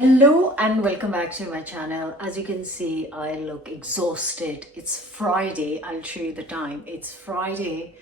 Hello and welcome back to my channel. As you can see, I look exhausted. It's Friday. I'll show you the time. It's Friday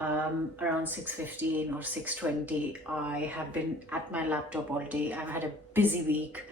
around 6:15 or 6:20. I have been at my laptop all day. I've had a busy week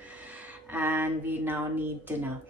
and we now need dinner.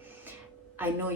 I know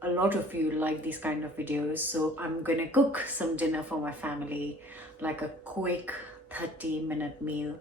a lot of you like these kind of videos, so I'm gonna cook some dinner for my family, like a quick 30-minute meal.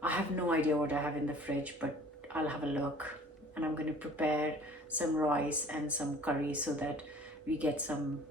I have no idea what I have in the fridge, but I'll have a look, and I'm going to prepare some rice and some curry so that we get some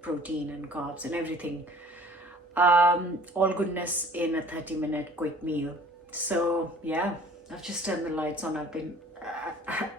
protein and carbs and everything. All goodness in a 30-minute quick meal. So yeah, I've just turned the lights on. I've been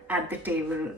at the table.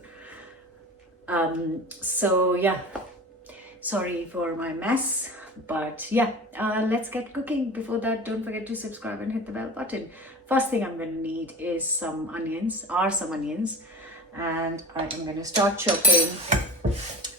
So yeah, sorry for my mess. But yeah, let's get cooking. Before that, don't forget to subscribe and hit the bell button. First thing I'm going to need is some onions, and I am going to start chopping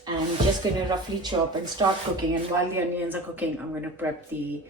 and just going to roughly chop and start cooking. And while the onions are cooking, I'm going to prep the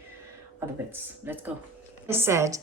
other bits. Let's go. I said,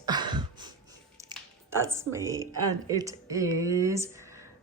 that's me, and it is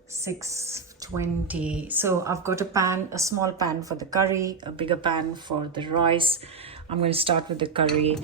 6:20. So I've got a small pan for the curry, a bigger pan for the rice. I'm going to start with the curry,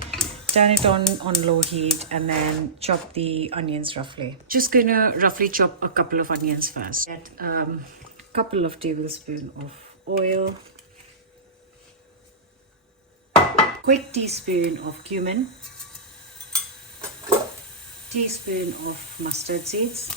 turn it on low heat, and then chop the onions roughly. Just going to roughly chop a couple of onions first. Get a couple of tablespoons of oil, quick teaspoon of cumin, teaspoon of mustard seeds,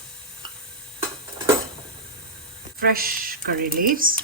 fresh curry leaves,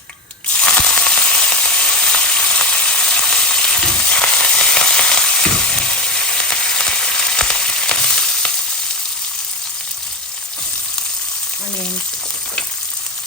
onions.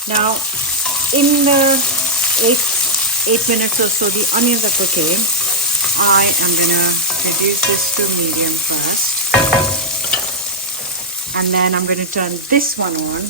Now in the eight minutes or so the onions are cooking, I am gonna reduce this to medium first. And then I'm going to turn this one on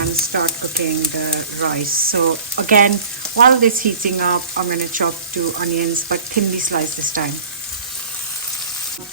and start cooking the rice. So again, while this heating up, I'm going to chop 2 onions, but thinly sliced this time.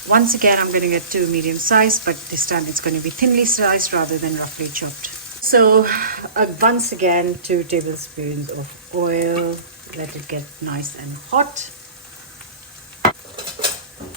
Once again, I'm going to get 2 medium sized, but this time it's going to be thinly sliced rather than roughly chopped. So once again, 2 tablespoons of oil. Let it get nice and hot. I'm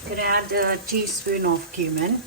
going to add a teaspoon of cumin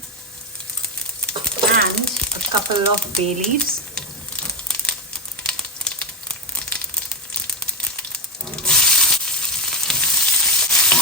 and a couple of bay leaves.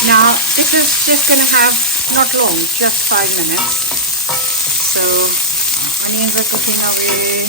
Now this is just going to have not long, just 5 minutes. So onions are cooking away.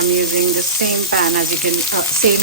I'm using the same pan as you can, same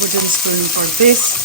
wooden spoon for this.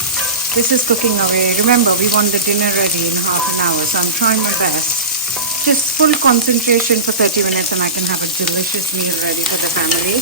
This is cooking away. Remember, we want the dinner ready in half an hour, so I'm trying my best. Just full concentration for 30 minutes and I can have a delicious meal ready for the family.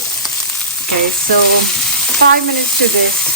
Okay, so 5 minutes to this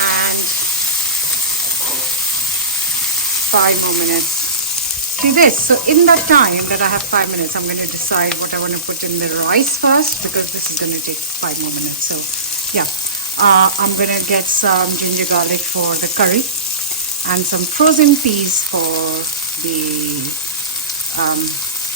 and 5 more minutes to this. So in that time that I have 5 minutes, I'm going to decide what I want to put in the rice first, because this is going to take 5 more minutes. So yeah. I'm going to get some ginger garlic for the curry and some frozen peas for the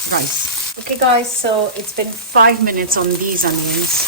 rice. Okay guys, so it's been 5 minutes on these onions.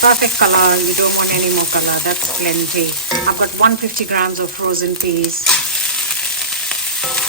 Perfect color. You don't want any more color. That's plenty. I've got 150 grams of frozen peas.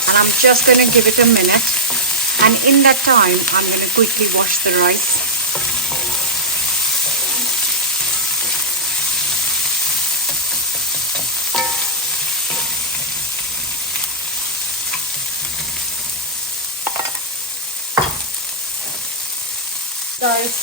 And I'm just going to give it a minute. And in that time, I'm going to quickly wash the rice. Guys,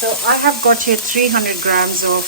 so I have got here 300 grams of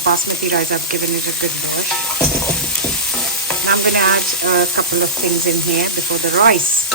basmati rice. I've given it a good wash. And I'm going to add a couple of things in here before the rice.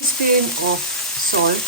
Teaspoon of salt,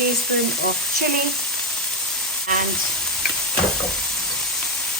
teaspoon of chili, and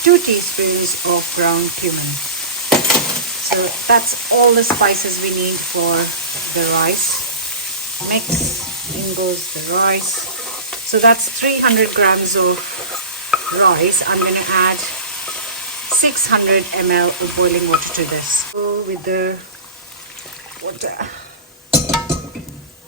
2 teaspoons of ground cumin. So that's all the spices we need for the rice. Mix, in goes the rice. So that's 300 grams of rice. I'm going to add 600 ml of boiling water to this. Go with the water.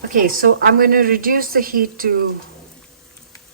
Okay, so I'm going to reduce the heat to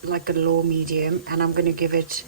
like a low medium, and I'm going to give it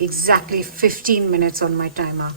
exactly 15 minutes on my timer.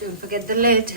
Don't forget the lid.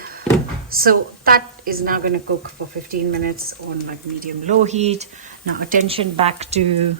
So that is now going to cook for 15 minutes on like medium low heat. Now attention back to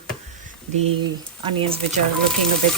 the onions, which are looking a bit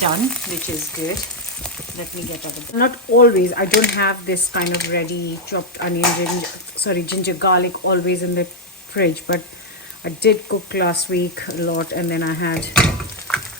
done, which is good. Let me get out of it. Not always, I don't have this kind of ready chopped onion, ginger garlic always in the fridge, but I did cook last week a lot, and then I had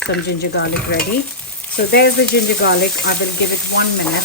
some ginger garlic ready. So there's the ginger garlic. I will give it 1 minute.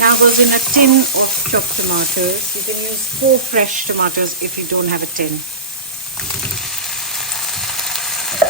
Now goes in a tin of chopped tomatoes. You can use 4 fresh tomatoes if you don't have a tin.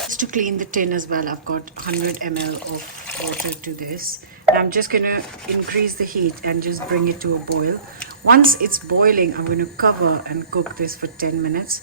Just to clean the tin as well, I've got 100 ml of water to this. And I'm just going to increase the heat and just bring it to a boil. Once it's boiling, I'm going to cover and cook this for 10 minutes,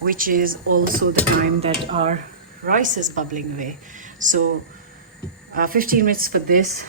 which is also the time that our rice is bubbling away. So 15 minutes for this,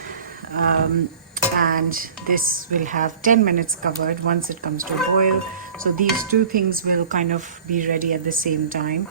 and this will have 10 minutes covered once it comes to a boil. So these two things will kind of be ready at the same time.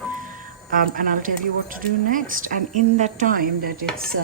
And I'll tell you what to do next. And in that time that it's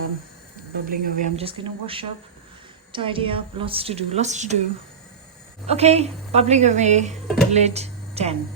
bubbling away, I'm just going to wash up, tidy up, lots to do. Okay, bubbling away, lid 10.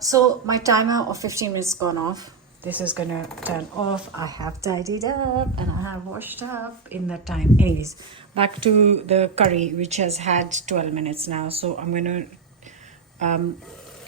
So my timer of 15 minutes gone off. This is going to turn off. I have tidied up and I have washed up in that time. Anyways, back to the curry, which has had 12 minutes now. So I'm going to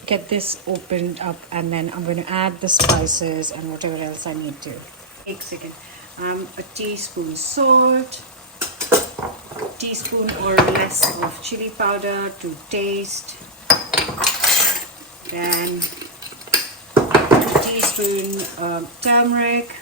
get this opened up, and then I'm going to add the spices and whatever else I need to. Take a second. A teaspoon salt, a teaspoon or less of chili powder to taste, then a teaspoon turmeric,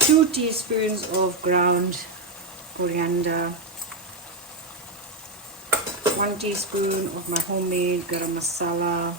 2 teaspoons of ground coriander, 1 teaspoon of my homemade garam masala,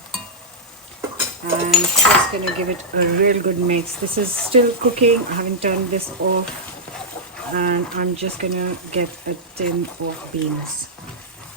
and just going to give it a real good mix. This is still cooking. I haven't turned this off, and I'm just going to get a tin of beans.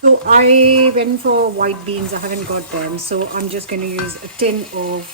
So I went for white beans. I haven't got them, so I'm just going to use a tin of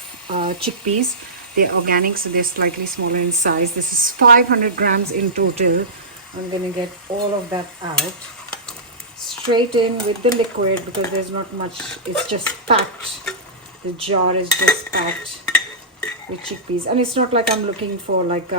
chickpeas. They're organic, so they're slightly smaller in size. This is 500 grams in total. I'm going to get all of that out. Straight in with the liquid, because there's not much, it's just packed. The jar is just packed with chickpeas, and it's not like I'm looking for like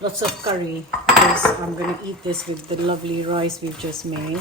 lots of curry, because I'm going to eat this with the lovely rice we've just made,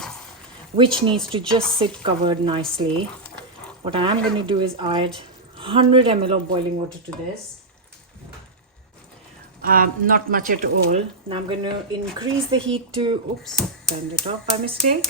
which needs to just sit covered nicely. What I am going to do is add 100 ml of boiling water to this. Not much at all. Now I'm going to increase the heat to, oops, turned it off by mistake.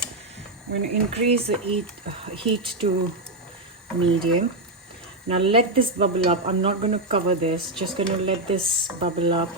I'm going to increase the heat to medium. Now let this bubble up. I'm not going to cover this, just going to let this bubble up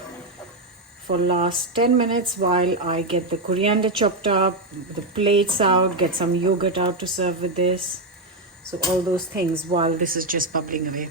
for last 10 minutes while I get the coriander chopped up, the plates out, get some yogurt out to serve with this. So all those things while this is just bubbling away.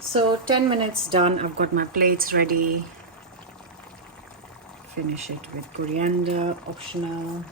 So 10 minutes done, I've got my plates ready. Finish it with coriander, optional.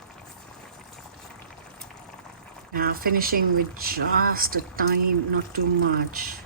Now finishing with just a tiny, not too much,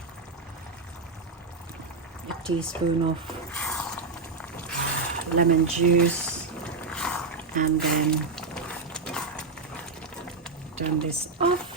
a teaspoon of lemon juice, and then turn this off.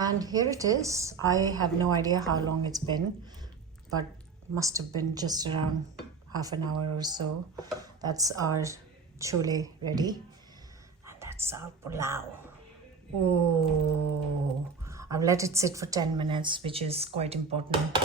And here it is. I have no idea how long it's been, but must have been just around half an hour or so. That's our chole ready, and that's our pulao. Oh, I've let it sit for 10 minutes, which is quite important.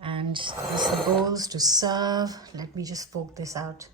And these are the bowls to serve. Let me just poke this out.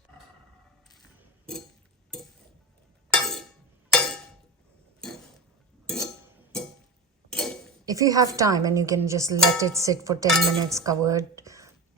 If you have time and you can just let it sit for 10 minutes covered,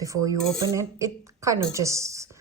before you open it. It kind of just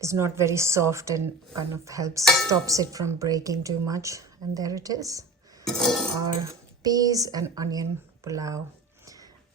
is not very soft and kind of stops it from breaking too much. And there it is, our peas and onion pulao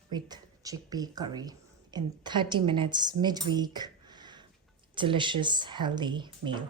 with chickpea curry in 30 minutes, midweek, delicious, healthy meal.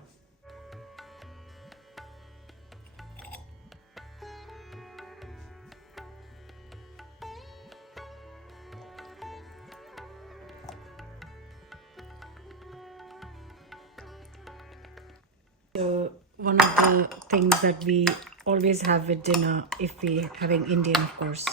So one of the things that we always have with dinner, if we're having Indian, of course,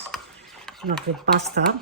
not with pasta,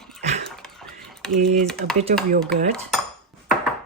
is a bit of yogurt,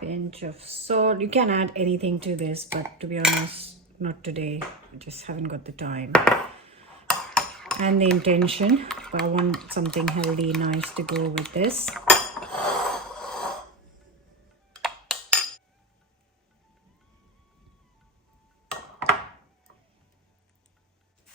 pinch of salt. You can add anything to this, but to be honest, not today. I just haven't got the time and the intention, but I want something healthy, nice to go with this.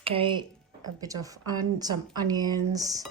Okay, a bit of some onions.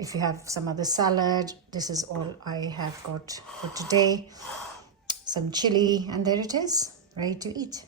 If you have some other salad, this is all I have got for today. Some chili, and there it is, ready to eat.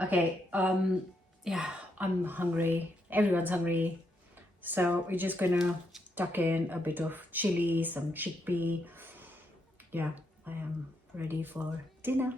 Okay, yeah, I'm hungry. Everyone's hungry. So we're just gonna tuck in a bit of chili, some chickpea. Yeah, I am ready for dinner.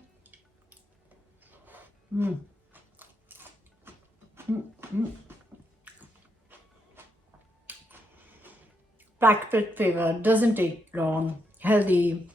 Packed with flavor, doesn't take long, healthy.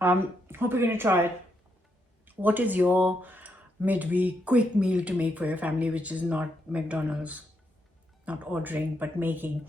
Hope you're gonna try it. What is your midweek quick meal to make for your family, which is not McDonald's, not ordering, but making?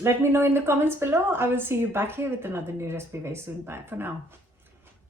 Let me know in the comments below. I will see you back here with another new recipe very soon. Bye for now.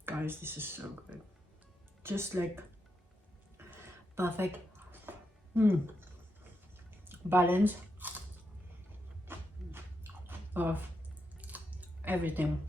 Guys, this is so good. Just like perfect balance of everything.